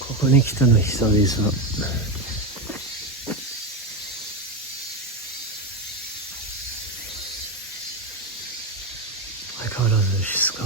ここに来たの久々。相変わらず静か。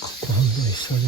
ここほんと久々。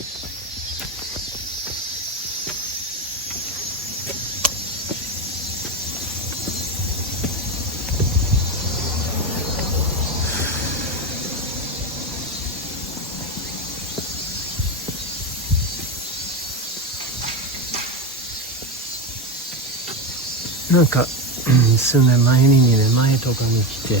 なんか数年前に2年前とかに来て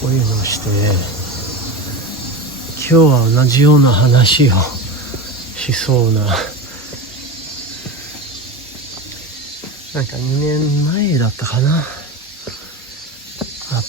こういうのをして今日は同じような話をしそうな、なんか2年前だったかな。ア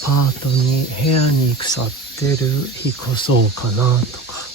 パートに部屋に腐ってる引っ越そうかなとか、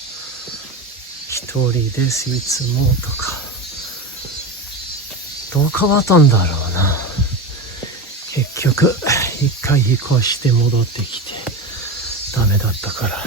一人ですいつもとか、どう変わったんだろうな。結局一回引っ越して戻ってきてダメだったから、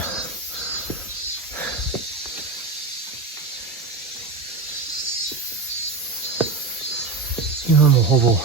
今もほぼ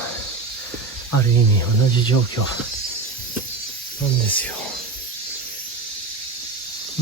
ある意味同じ状況なんですよ。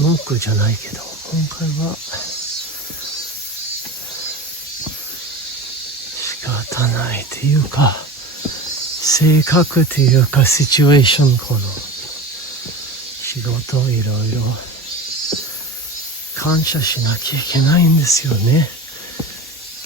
文句じゃないけど今回は仕方ないというか、性格というかシチュエーション、この仕事いろいろ感謝しなきゃいけないんですよね。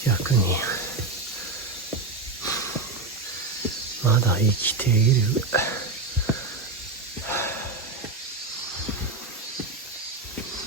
逆にまだ生きている。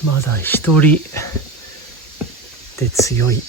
まだ一人で強い、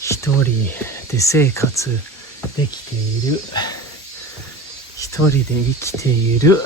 一人で生活できている、一人で生きている、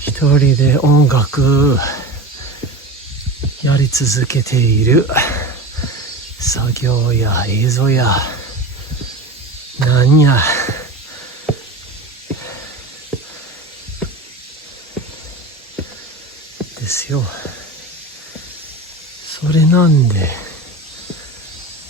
一人で音楽やり続けている、作業や映像や何やですよ。それなんで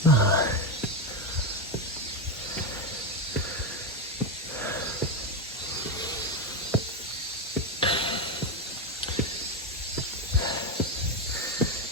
まあ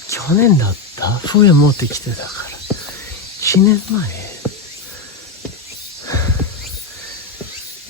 去年だった、笛持ってきてたから1年前、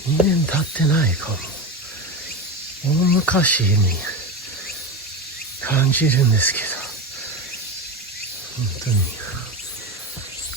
2年経ってないかも。大昔に感じるんですけど、本当に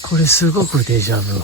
これすごくデジャブ。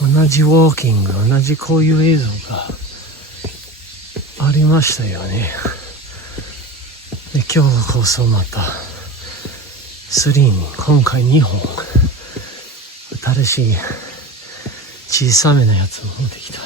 同じウォーキング、同じこういう映像がありましたよね。で今日こそまた3に今回2本新しい小さめなやつを持ってきた。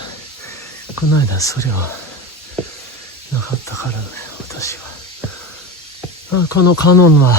この間それはなかったからね、私は。このカノンは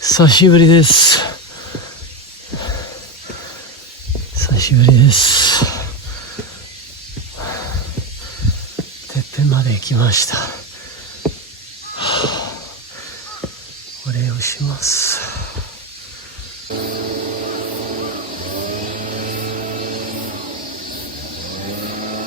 久しぶりです。久しぶりです。てっぺんまで行きました。お礼をします。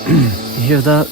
You hear that?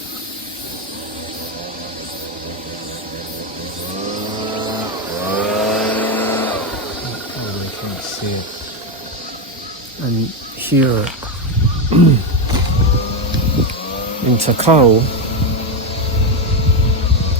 Oh, I can't see it. And here in Takao,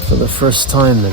for the first time in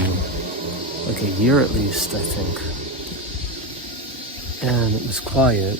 like a year at least, I think, and it was quiet.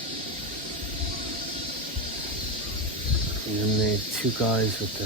And then the two guys with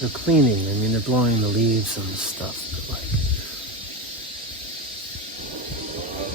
they're cleaning. I mean, they're blowing the leaves and stuff, but like,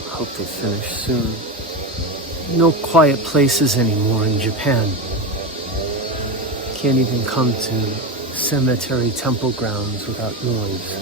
I hope they finish soon. No quiet places anymore in Japan. Can't even come to cemetery temple grounds without noise.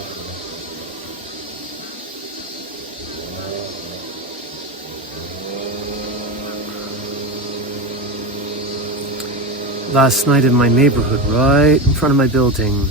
last night in my neighborhood, right in front of my building,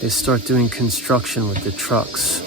they start doing construction with the trucks.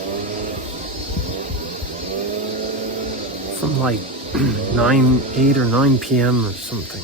From like 8 or 9 p.m. or something.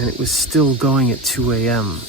And it was still going at 2 a.m.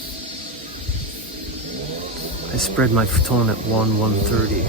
I spread my futon at 1:30.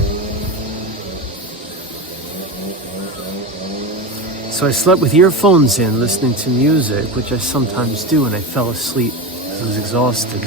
So I slept with earphones in, listening to music, which I sometimes do, and I fell asleep because I was exhausted.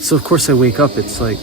So of course I wake up, it's like,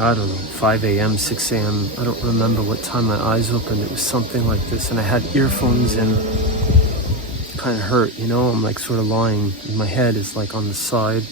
I don't know, 5 a.m., 6 a.m. I don't remember what time my eyes opened. It was something like this, and I had earphones in. It kind of hurt, you know? I'm like sort of lying. My head is like on the side.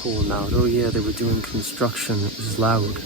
Pull them out. Oh yeah, they were doing construction. It was loud.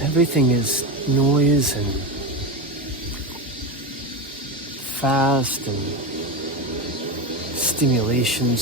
Everything is noise and fast and stimulation.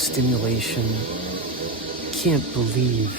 Can't believe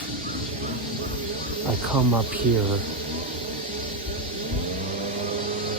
I come up here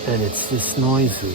and it's this noisy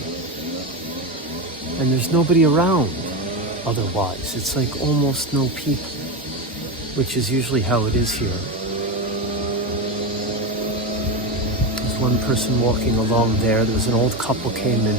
and there's nobody around otherwise. It's like almost no people, which is usually how it is here. There's one person walking along there. There was an old couple came in,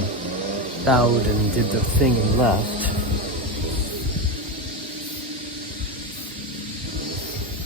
bowed and did their thing and left.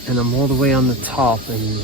And I'm all the way on the top and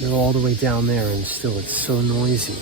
they're all the way down there and still it's so noisy.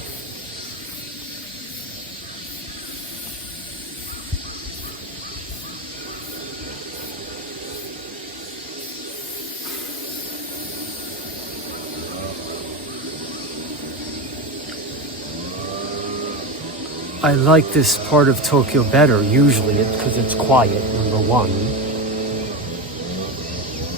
I like this part of Tokyo better, usually, because it's quiet, number one.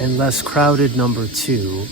And less crowded, number two.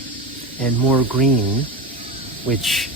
And more green, which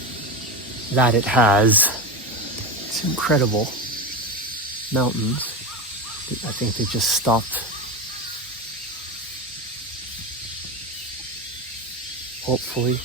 that it has. It's incredible. Mountains. I think they just stopped. Hopefully.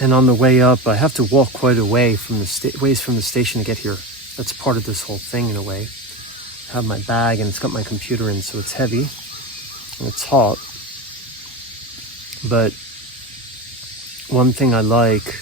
And on the way up, I have to walk quite a way from the ways from the station to get here. That's part of this whole thing in a way. I have my bag and it's got my computer in, so it's heavy and it's hot. But one thing I like,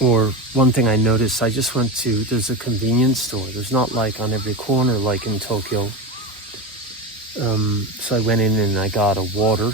or one thing I noticed, I just went to, there's a convenience store. There's not like on every corner like in Tokyo. So I went in and I got a water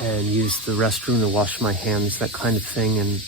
and used the restroom to wash my hands, that kind of thing, and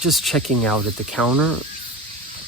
just checking out at the counter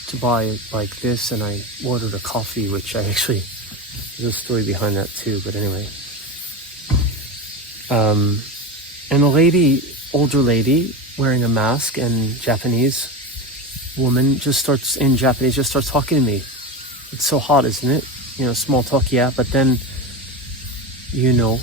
to buy like this, and I ordered a coffee, which I actually, there's a story behind that too, but anyway. And a lady, older lady, wearing a mask, and Japanese woman just starts talking to me. It's so hot, isn't it? You know, small talk, yeah, but then, you know,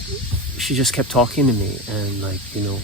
she just kept talking to me, and like, you know,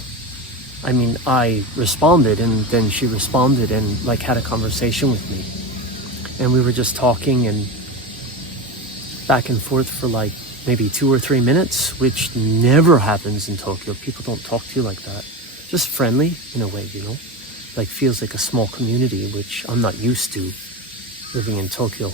I mean, I responded, and then she responded and like had a conversation with me, and we were just talking and back and forth for like maybe 2 or 3 minutes, which never happens in Tokyo. People don't talk to you like that. Just friendly in a way, you know, like feels like a small community, which I'm not used to living in Tokyo.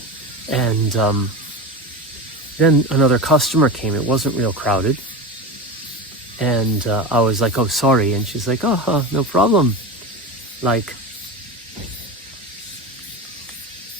And then another customer came. It wasn't real crowded. And I was like, oh, sorry. And she's like, oh, no problem. Like,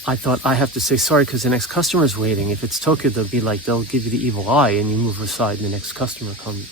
I thought I have to say sorry because the next customer's waiting. If it's Tokyo, they'll be like, they'll give you the evil eye and you move aside and the next customer comes.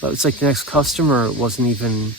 But it's like the next customer wasn't even,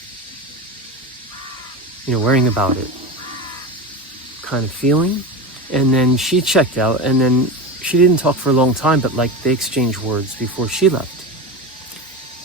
you know, worrying about it kind of feeling. And then she checked out, and then she didn't talk for a long time, but like they exchanged words before she left.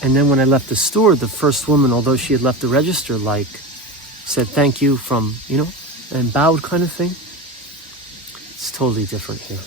And then when I left the store, the first woman, although she had left the register, like said thank you from, you know, and bowed kind of thing. It's totally different here.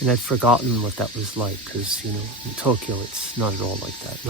And I'd forgotten what that was like, because, in Tokyo, it's not at all like that.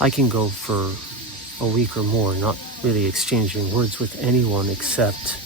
I can go for a week or more, not really exchanging words with anyone except,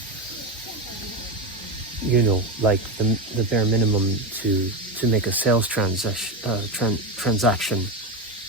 like the bare minimum to make a sales transaction.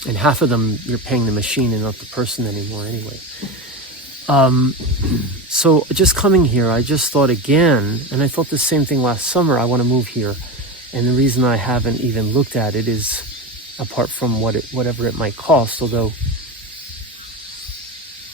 And half of them, you're paying the machine and not the person anymore anyway. So just coming here, I just thought again, and I thought the same thing last summer, I want to move here. And the reason I haven't even looked at it is, apart from whatever it might cost, although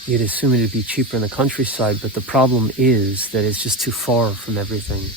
you'd assume it'd be cheaper in the countryside, but the problem is that it's just too far from everything,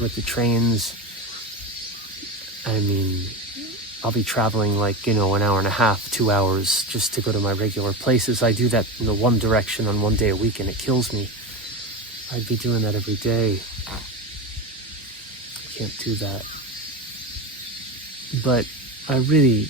with the trains. I mean, I'll be traveling like, an hour and a half, 2 hours just to go to my regular places. I do that in the one direction on one day a week and it kills me. I'd be doing that every day. I can't do that. But I really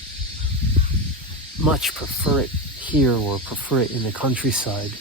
much prefer it here, or prefer it in the countryside.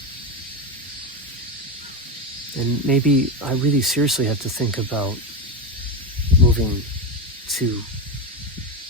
And maybe I really seriously have to think about moving to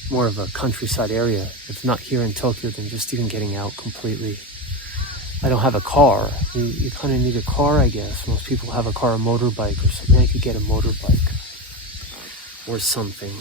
more of a countryside area. If not here in Tokyo, then just even getting out completely. I don't have a car. You kind of need a car, I guess. Most people have a car, a motorbike or something. I could get a motorbike or something.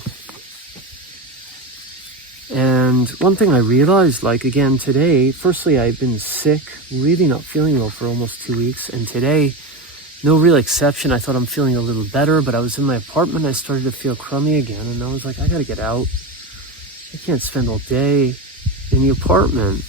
And one thing I realized, like again today, firstly, I've been sick, really not feeling well for almost 2 weeks. And today, no real exception. I thought I'm feeling a little better, but I was in my apartment. I started to feel crummy again. And I was like, I got to get out. I can't spend all day in the apartment.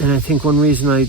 And I think one reason I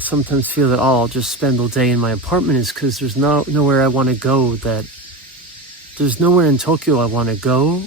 sometimes feel that, I'll just spend all day in my apartment is because there's nowhere I want to go. There's nowhere in Tokyo I want to go.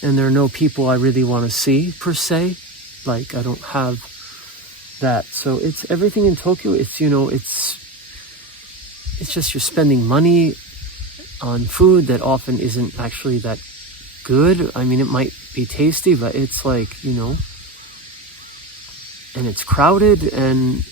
And there are no people I really want to see, per se. Like, I don't have that. So it's everything in Tokyo. It's, it's just you're spending money on food that often isn't actually that good. I mean, it might be tasty, but it's like, and it's crowded, and,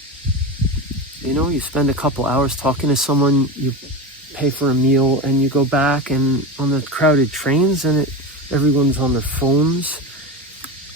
you spend a couple hours talking to someone, you pay for a meal, and you go back, and on the crowded trains, and everyone's on their phones.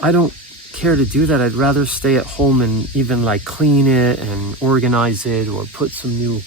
I don't care to do that. I'd rather stay at home and even like clean it and organize it, or put some new,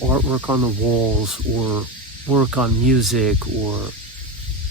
artwork on the walls, or work on music, or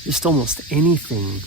just almost anything.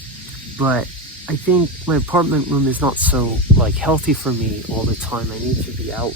But I think my apartment room is not so like healthy for me all the time. I need to be out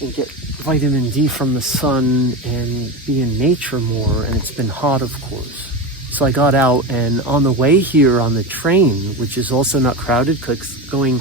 and get vitamin D from the sun and be in nature more. And it's been hot, of course. So I got out, and on the way here on the train, which is also not crowded because it's going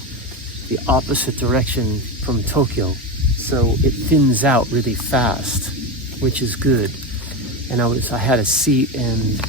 the opposite direction from Tokyo, so it thins out really fast, which is good. And I had a seat, and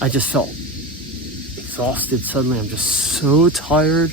I just felt exhausted suddenly. I'm just so tired,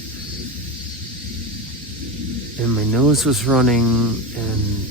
and my nose was running, and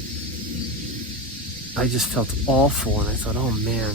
I just felt awful. And I thought, oh man,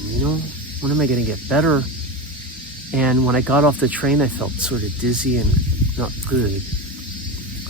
when am I going to get better? And when I got off the train, I felt sort of dizzy and not good.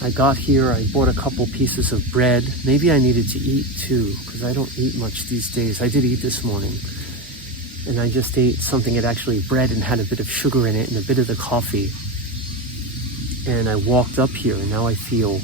I got here, I bought a couple pieces of bread. Maybe I needed to eat too, because I don't eat much these days. I did eat this morning. And I just ate something that actually bread and had a bit of sugar in it and a bit of the coffee. And I walked up here, and now I feel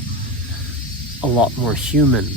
a lot more human.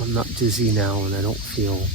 I'm not dizzy now, and I don't feel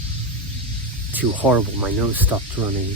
too horrible. My nose stopped running.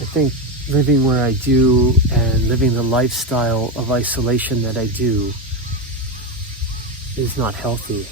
I think living where I do and living the lifestyle of isolation that I do is not healthy.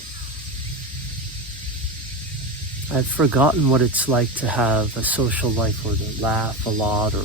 I've forgotten what it's like to have a social life, or to laugh a lot, or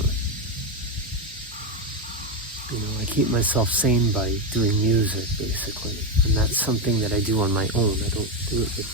I keep myself sane by doing music, basically. And that's something that I do on my own. I don't do it with,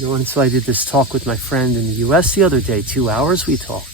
and so I did this talk with my friend in the US the other day. 2 hours we talked.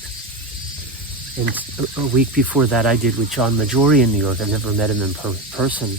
And a week before that, I did with John Majori in New York. I've never met him in person.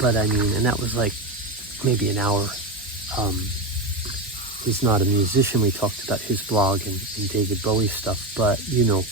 But and that was like maybe an hour. He's not a musician. We talked about his blog and David Bowie stuff, but you know,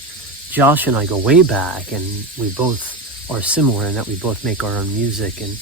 Josh and I go way back, and we both are similar in that we both make our own music, and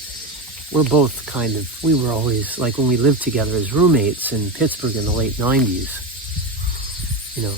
we're both we were always, like when we lived together as roommates in Pittsburgh in the late 90s, you know,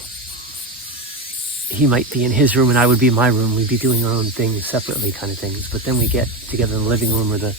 he might be in his room and I would be in my room. We'd be doing our own things separately kind of things, but then we get together in the living room or the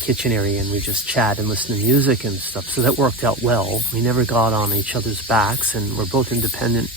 kitchen area, and we just chat and listen to music and stuff. So that worked out well. We never got on each other's backs, and we're both independent.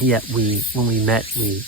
Yet when we met, we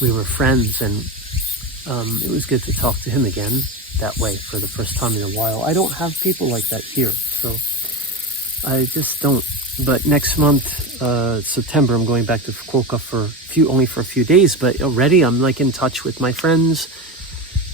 were friends, and it was good to talk to him again that way for the first time in a while. I don't have people like that here, so I just don't. But next month, September, I'm going back to Fukuoka only for a few days, but already I'm like in touch with my friends.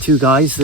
2 guys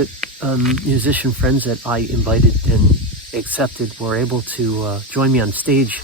musician friends that I invited and accepted were able to join me on stage.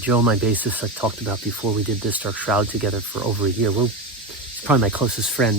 Joe, my bassist, I've talked about before. We did This Dark Shroud together for over a year. He's probably my closest friend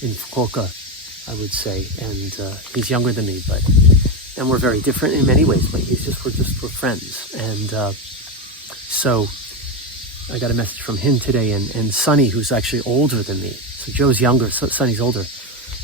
in Fukuoka, I would say. And he's younger than me, and we're very different in many ways, but we're friends. And so I got a message from him today, and Sonny, who's actually older than me. So Joe's younger, so Sonny's older.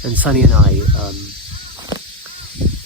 And Sonny and I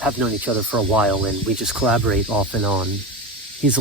have known each other for a while, and we just collaborate off and on. He's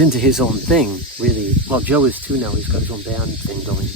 into his own thing, really. Well, Joe is too now. He's got his own band thing going.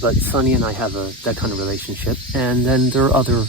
But Sonny and I have that kind of relationship. And then there are other,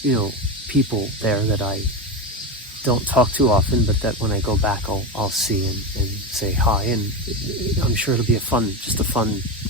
you know, people there that I don't talk to often, but that when I go back, I'll see and say hi. And I'm sure it'll be a fun,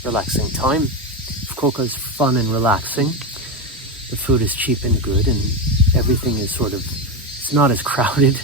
relaxing time. Fukuoka is fun and relaxing. The food is cheap and good, and everything is it's not as crowded.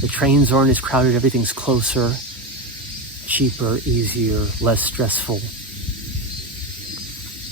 The trains aren't as crowded. Everything's closer, cheaper, easier, less stressful.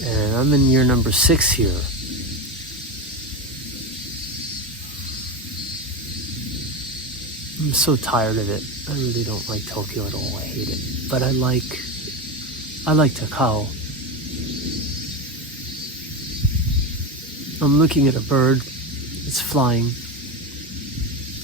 And I'm in year number 6 here. I'm so tired of it. I really don't like Tokyo at all. I hate it. But I like Takao. I'm looking at a bird. It's flying.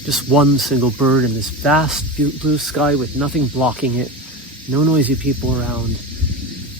Just one single bird in this vast blue sky with nothing blocking it. No noisy people around.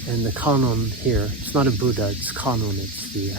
And the Kannon here, it's not a Buddha, it's Kannon. It's the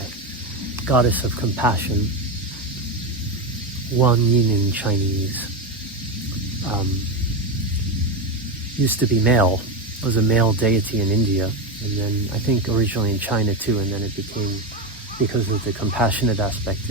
goddess of compassion. Wan Yin in Chinese. Used to be male. It was a male deity in India, and then I think originally in China too, and then it became, because of the compassionate aspect,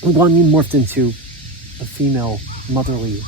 Guan Yin morphed into a female motherly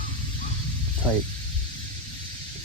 type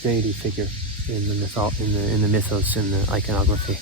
deity figure in the mythos, in the iconography.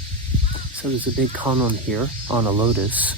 So there's a big Kannon here on a lotus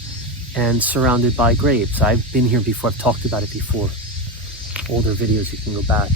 and surrounded by graves. I've been here before, I've talked about it before. Older videos you can go back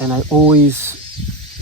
and I always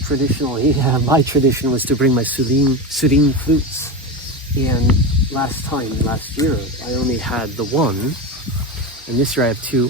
traditionally, my tradition was to bring my Suling flutes, and last year I only had the one, and this year I have 2.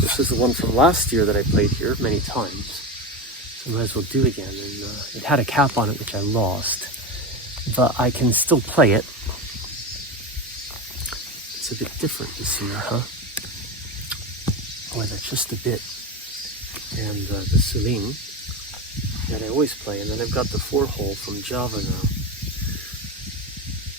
This is the one from last year that I played here many times, so I might as well do it again. And it had a cap on it which I lost, but I can still play it. It's a bit different this year, huh? Boy, that's just a bit. And the Suling that I always play, and then I've got the 4-hole from Java now.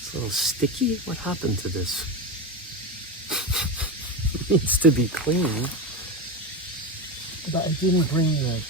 It's a little sticky. What happened to this? It needs to be cleaned. But I didn't bring the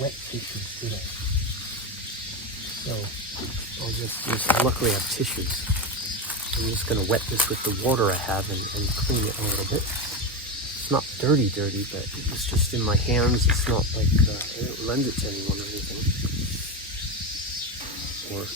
wet tissues, did I? So I'll just use, luckily I have tissues. I'm just going to wet this with the water I have and clean it a little bit. It's not dirty, but it's just in my hands. It's not like, I don't lend it to anyone or anything. Or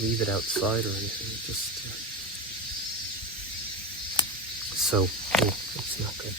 leave it outside or anything. Just, it's not good.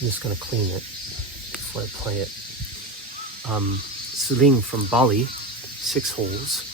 I'm just going to clean it before I play it. Suling from Bali. 6 holes.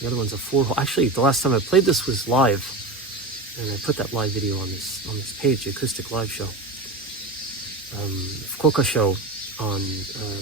The other one's a 4-hole. Actually, the last time I played this was live, and I put that live video on this page, the acoustic live show. Fukuoka show on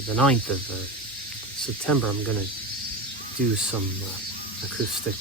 the 9th of September. I'm gonna do some acoustic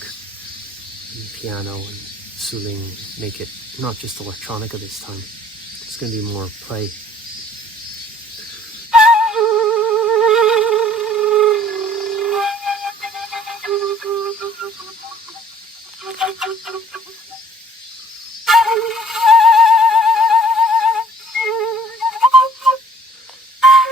and piano and suling, make it not just electronica this time. It's gonna be more play.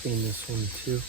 Clean this one too.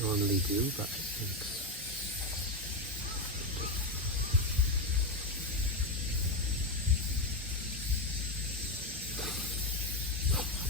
Don't normally do, but I think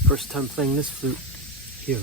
first time playing this flute here.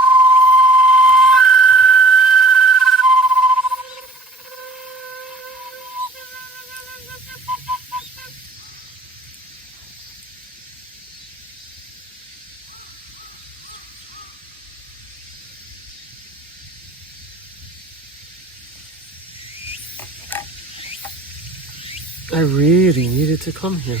I really needed to come here.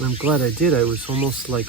I'm glad I did. I was almost like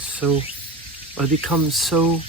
I become so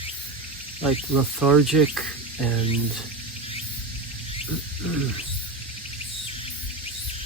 like lethargic and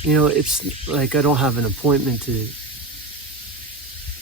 it's like I don't have an appointment to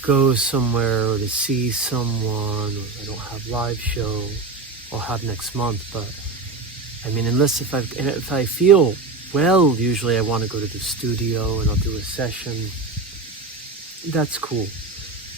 go somewhere or to see someone, or I don't have live show I'll have next month. But I mean, unless if I feel well, usually I want to go to the studio and I'll do a session. That's cool.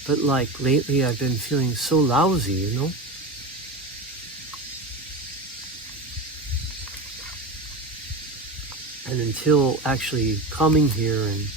But like lately I've been feeling so lousy, And until actually coming here and,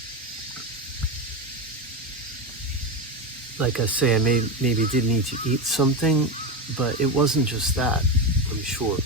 like I say, I maybe did need to eat something, but it wasn't just that, I'm sure,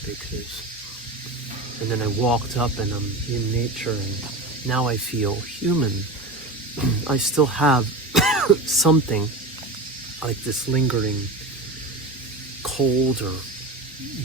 and then I walked up and I'm in nature and now I feel human. I still have something like this lingering cold or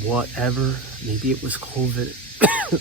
whatever. Maybe it was COVID.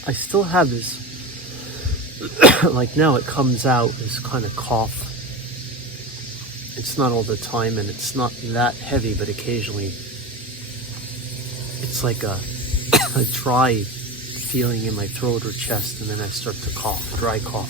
I still have this, like now it comes out as kind of cough. It's not all the time and it's not that heavy, but occasionally it's like a dry feeling in my throat or chest, and then I start to cough, dry cough.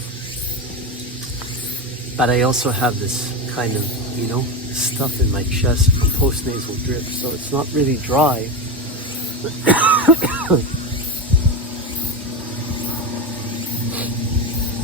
But I also have this kind of, stuff in my chest from postnasal drip, so it's not really dry.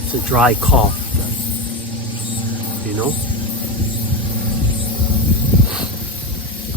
It's a dry cough,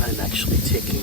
I'm actually taking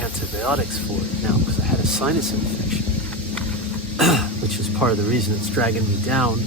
antibiotics for it now because I had a sinus infection, which is part of the reason it's dragging me down.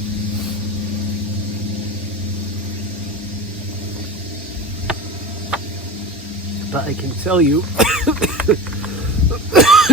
But I can tell you,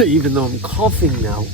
even though I'm coughing now,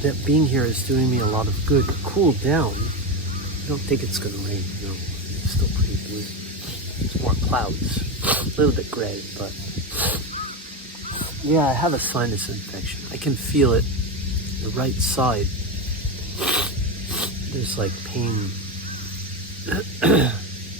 that being here is doing me a lot of good. To cool down. I don't think it's going to rain. No, it's still pretty blue. It's more clouds. A little bit gray, but yeah, I have a sinus infection. I can feel it. The right side. There's like pain,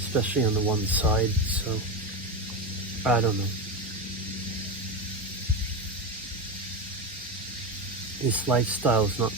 especially on the one side, so I don't know. This lifestyle is not,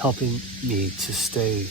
helping me to stay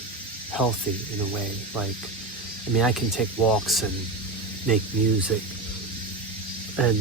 healthy in a way. Like, I mean, I can take walks and make music and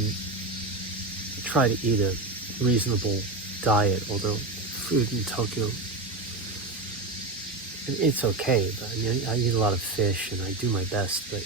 try to eat a reasonable diet, although food in Tokyo, it's okay, but I mean, I eat a lot of fish and I do my best, but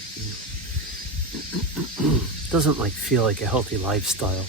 it doesn't like feel like a healthy lifestyle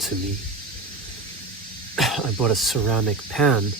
to me. I bought a ceramic pan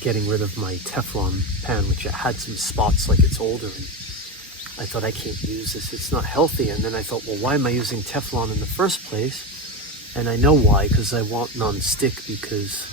getting rid of my Teflon pan, which had some spots like it's older, and I thought I can't use this, it's not healthy. And then I thought, well, why am I using Teflon in the first place? And I know why, because I want non-stick, because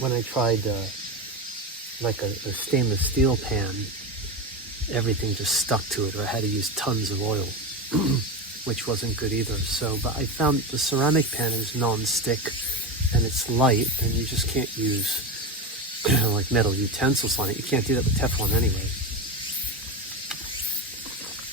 when I tried like a stainless steel pan, everything just stuck to it, or I had to use tons of oil, which wasn't good either. So, but I found the ceramic pan is non-stick and it's light, and you just can't use like metal utensils on it. You can't do that with Teflon anyway.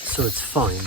So it's fine,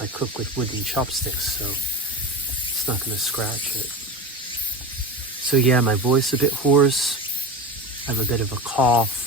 I cook with wooden chopsticks, so it's not going to scratch it. So yeah, my voice a bit hoarse. I have a bit of a cough.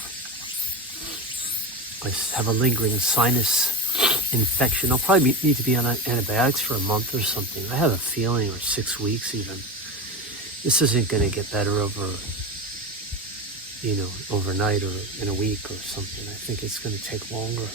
I have a lingering sinus infection. I'll probably need to be on antibiotics for a month or something. I have a feeling, or 6 weeks even. This isn't going to get better overnight or in a week or something. I think it's going to take longer.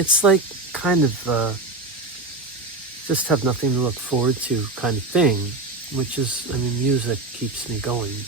It's like kind of just have nothing to look forward to kind of thing, which is, music keeps me going.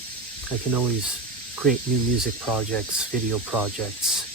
I can always create new music projects, video projects,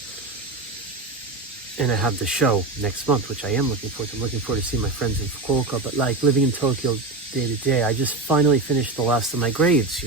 and I have the show next month, which I am looking forward to. I'm looking forward to see my friends in Fukuoka, but like living in Tokyo day to day, I just finally finished the last of my grades,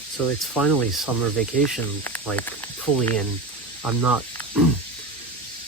so it's finally summer vacation, like fully, and I'm not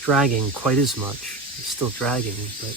dragging quite as much. I'm still dragging, but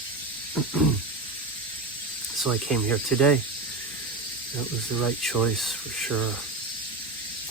So I came here today. That was the right choice for sure.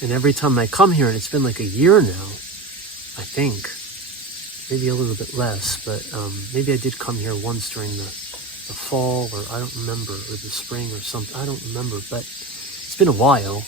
And every time I come here, and it's been like a year now, I think, maybe a little bit less, but maybe I did come here once during the fall, or I don't remember, or the spring or something. I don't remember, but it's been a while.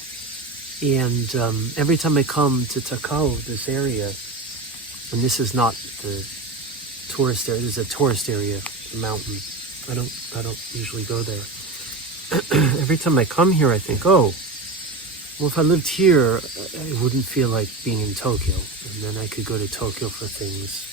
And every time I come to Takao, this area, and this is not the tourist area, this is a tourist area, the mountain. I don't usually go there. Every time I come here, I think, oh, well, if I lived here, I wouldn't feel like being in Tokyo. And then I could go to Tokyo for things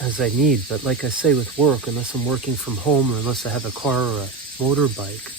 as I need. But like I say, with work, unless I'm working from home, or unless I have a car or a motorbike.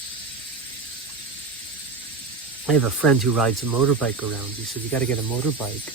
I have a friend who rides a motorbike around. He said, you got to get a motorbike.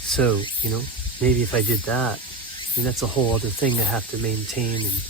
So, you know, maybe if I did that, I mean, that's a whole other thing I have to maintain and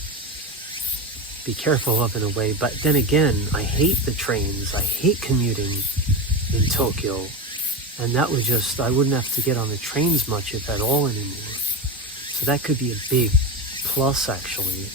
be careful of in a way. But then again, I hate the trains. I hate commuting in Tokyo. And that would just, I wouldn't have to get on the trains much, if at all, anymore. So that could be a big plus, actually.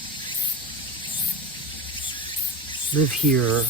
Live here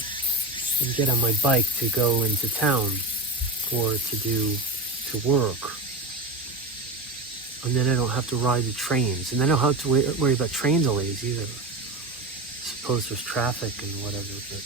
and get on my bike to go into town or to work. And then I don't have to ride the trains. And then I don't have to worry about train delays either. Suppose there's traffic and whatever, but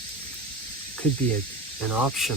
could be an option.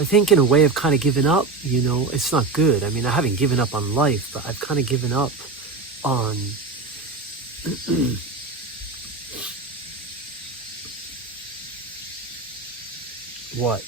I think in a way I've kind of given up, you know, it's not good. I mean, I haven't given up on life, but I've kind of given up on what?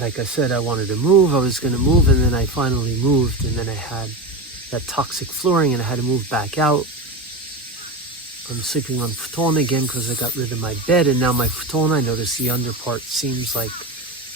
Like I said, I wanted to move, I was going to move, and then I finally moved, and then I had that toxic flooring, and I had to move back out. I'm sleeping on futon again because I got rid of my bed, and now my futon, I notice the under part seems like,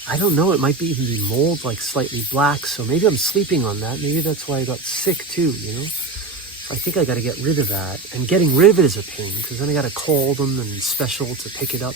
I don't know, it might be even be mold, like slightly black, so maybe I'm sleeping on that. Maybe that's why I got sick too, you know? So I think I got to get rid of that, and getting rid of it is a pain, because then I got to call them and special to pick it up.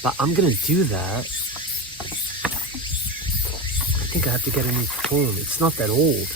But I'm going to do that. I think I have to get a new futon. It's not that old.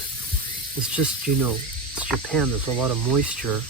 It's just, you know, it's Japan, there's a lot of moisture.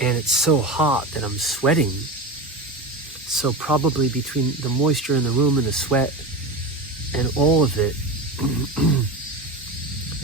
And it's so hot that I'm sweating. So probably between the moisture in the room and the sweat and all of it,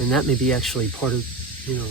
and that may be actually part of, you know,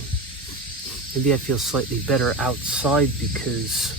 maybe I feel slightly better outside because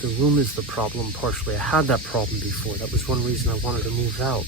the room is the problem partially. I had that problem before. That was one reason I wanted to move out.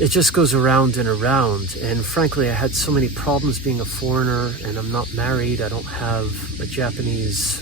It just goes around and around. And frankly, I had so many problems being a foreigner, and I'm not married. I don't have a Japanese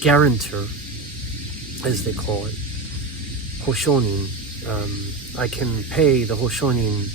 guarantor, as they call it, Hoshonin. I can pay the Hoshonin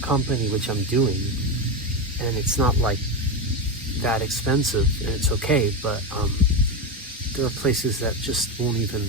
company, which I'm doing, and it's not like that expensive, and it's okay, but there are places that just won't even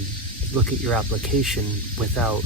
look at your application without,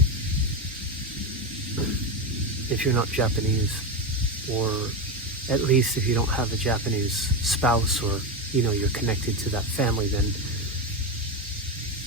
if you're not Japanese, or at least if you don't have a Japanese spouse, or, you know, you're connected to that family, then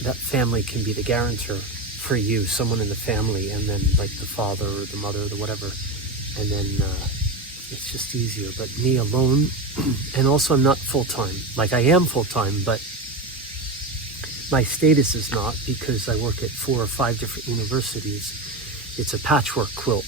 that family can be the guarantor for you, someone in the family, and then like the father or the mother or the whatever, and then it's just easier. But me alone, and also I'm not full-time. Like I am full-time, but my status is not, because I work at 4 or 5 different universities. It's a patchwork quilt.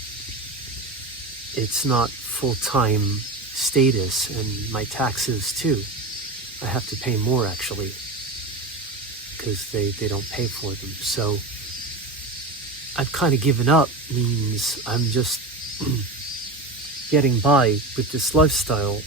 It's not full-time status, and my taxes too. I have to pay more actually, because they don't pay for them. So I've kind of given up, means I'm just getting by with this lifestyle,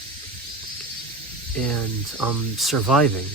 and I'm surviving,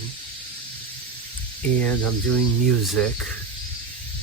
and I'm doing music,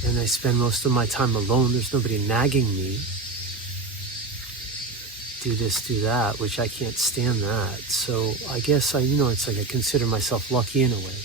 and I spend most of my time alone. There's nobody nagging me, do this, do that, which I can't stand that. So I guess you know, it's like I consider myself lucky in a way.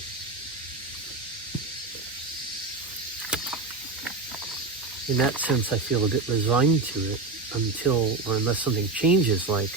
In that sense, I feel a bit resigned to it until, or unless something changes, like,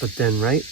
but then, right?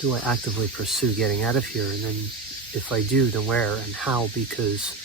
Do I actively pursue getting out of here? And then if I do, then where and how? Because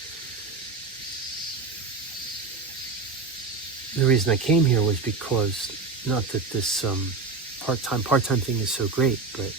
The reason I came here was because, not that this part-time thing is so great, but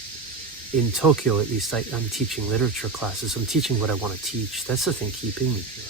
in Tokyo, at least, I'm teaching literature classes. I'm teaching what I want to teach. That's the thing keeping me here.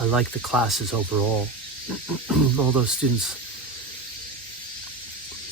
I like the classes overall. Although students,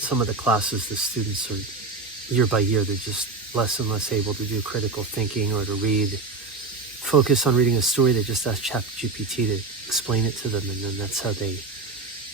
some of the classes, the students are, year by year, they're just less and less able to do critical thinking or to focus on reading a story. They just ask ChatGPT to explain it to them, and then that's how they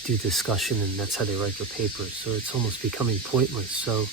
do discussion, and that's how they write their papers. So it's almost becoming pointless. So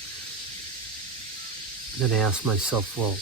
then I ask myself, well,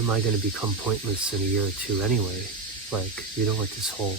am I going to become pointless in a year or two anyway? Like, like this whole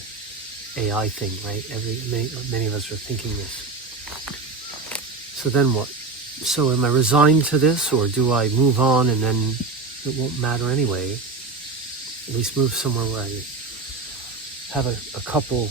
AI thing, right? Many of us are thinking this. So then what? So am I resigned to this, or do I move on and then it won't matter anyway? At least move somewhere where I have a couple,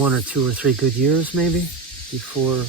1 or 2 or 3 good years maybe, before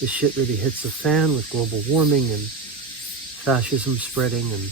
the shit really hits the fan with global warming and fascism spreading and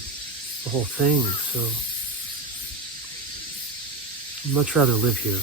the whole thing. So I'd much rather live here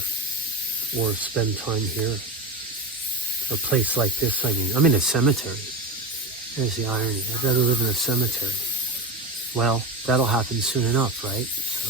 or spend time here. A place like this, I'm in a cemetery. There's the irony. I'd rather live in a cemetery. Well, that'll happen soon enough, right? So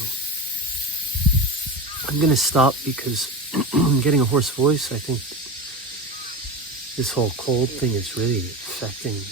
I'm going to stop because I'm getting a hoarse voice. I think this whole cold thing is really affecting me.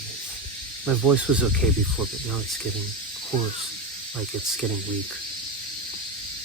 My voice was okay before, but now it's getting hoarse, like it's getting weak.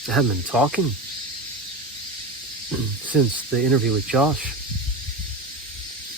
I haven't been talking since the interview with Josh.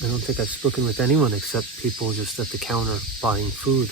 I don't think I've spoken with anyone except people just at the counter buying food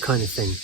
kind of thing.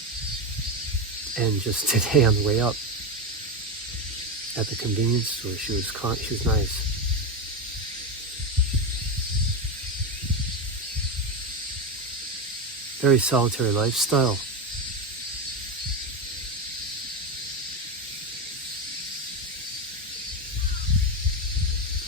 And just today on the way up at the convenience store, she was nice. Very solitary lifestyle.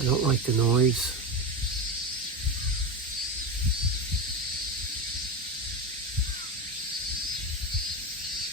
I don't like the noise.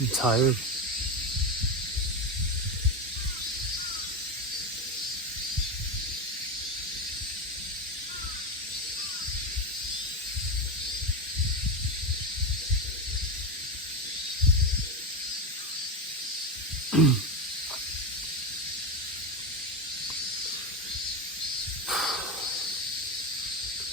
I'm tired.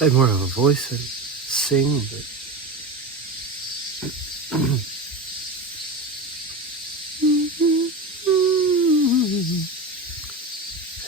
I had more of a voice and sing, but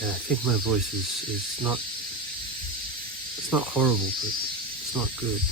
yeah, I think my voice is not, it's not horrible, but it's not good.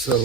So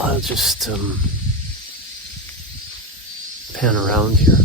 I'll just pan around here.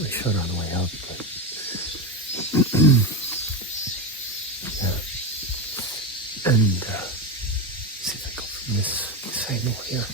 I showed on the way up, but yeah. here.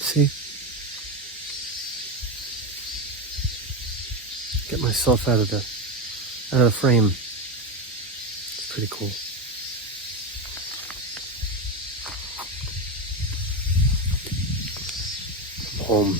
See? Get myself out of the frame. It's pretty cool. I'm home.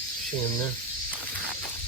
Is she in there? I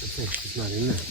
think she's not in there.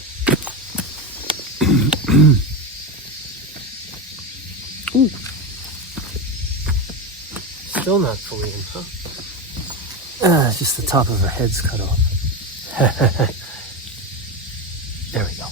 Ooh. Still not fully in, huh? Just the top of her head's cut off. There we go.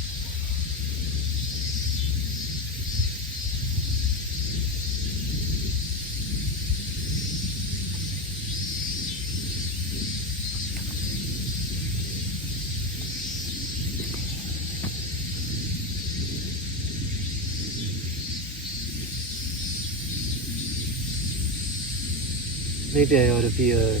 Maybe I ought to be a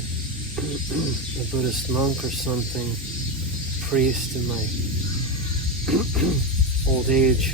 Buddhist monk or something, priest in my old age.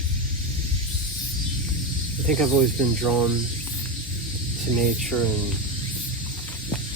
I think I've always been drawn to nature and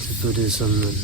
to Buddhism, and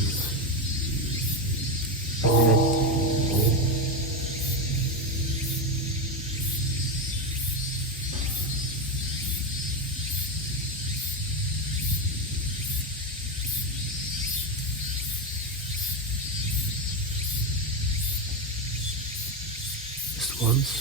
once.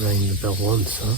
Rang the bell once, huh?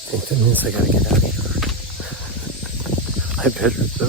I think that means I gotta get out of here. I better go.